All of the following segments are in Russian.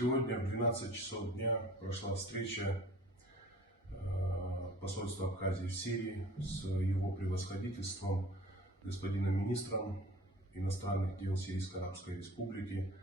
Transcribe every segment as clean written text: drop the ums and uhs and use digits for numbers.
Сегодня в 12 часов дня прошла встреча посольства Абхазии в Сирии с его превосходительством, господином министром иностранных дел Сирийской Арабской Республики,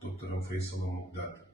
доктором Фейсалом Мукдад.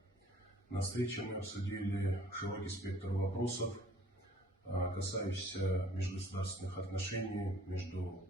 На встрече мы обсудили широкий спектр вопросов, касающихся межгосударственных отношений между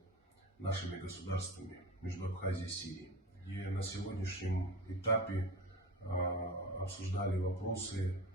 нашими государствами, между Абхазией и Сирией, где на сегодняшнем этапе обсуждали вопросы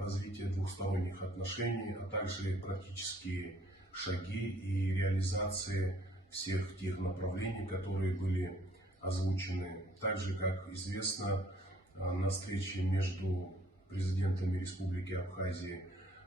развития двухсторонних отношений, а также практические шаги и реализации всех тех направлений, которые были озвучены. Также, как известно, на встрече между президентами Республики Абхазии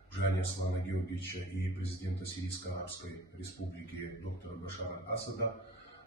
Бжани Аслана Георгиевича и президента Сирийской Арабской Республики доктора Башара Асада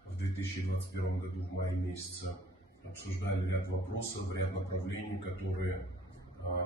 в 2021 году в мае месяце обсуждали ряд вопросов, ряд направлений, которые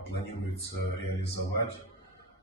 планируется реализовать,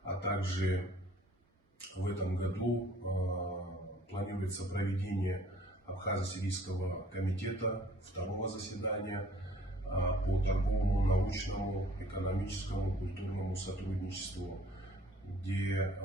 а также в этом году планируется проведение Абхазо-Сирийского комитета, второго заседания по торговому, научному, экономическому, культурному сотрудничеству, где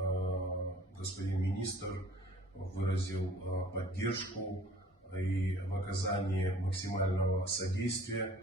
господин министр выразил поддержку и в оказании максимального содействия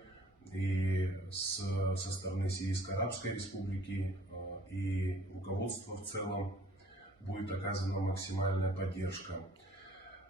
и со стороны Сирийской Арабской Республики и руководства в целом будет оказана максимальная поддержка.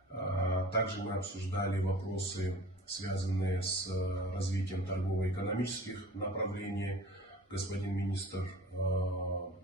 Также мы обсуждали вопросы, связанные с развитием торгово-экономических направлений. Господин министр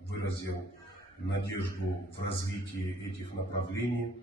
выразил надежду в развитии этих направлений,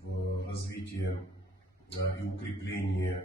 в развитии и укреплении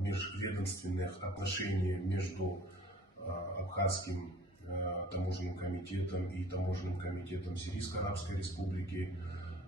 межведомственных отношений между Абхазским таможенным комитетом и таможенным комитетом Сирийской Арабской Республики,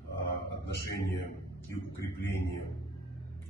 отношения и укрепление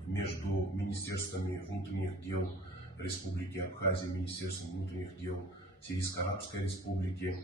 между Министерствами внутренних дел Республики Абхазия и Министерством внутренних дел Сирийской Арабской Республики,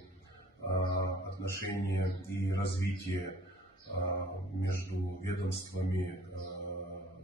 отношения и развитие между ведомствами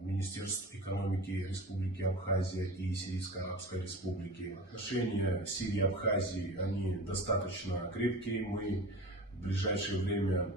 Министерств экономики Республики Абхазия и Сирийской Арабской Республики. Отношения Сирии и Абхазии, они достаточно крепкие. Мы в ближайшее время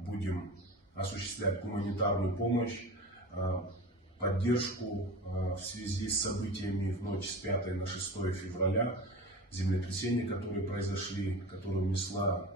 будем осуществлять гуманитарную помощь, поддержку в связи с событиями в ночь с 5 на 6 февраля, землетрясения, которые произошли, которые унесла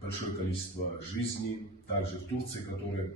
большое количество жизней. Также в Турции, которые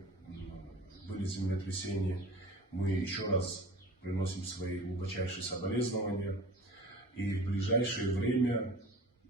были землетрясения, мы еще раз приносим свои глубочайшие соболезнования. И в ближайшее время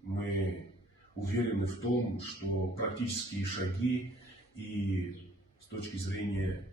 мы уверены в том, что практические шаги и с точки зрения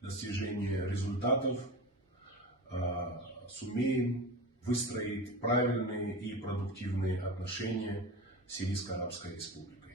достижения результатов сумеем выстроить правильные и продуктивные отношения с Сирийской Арабской Республикой.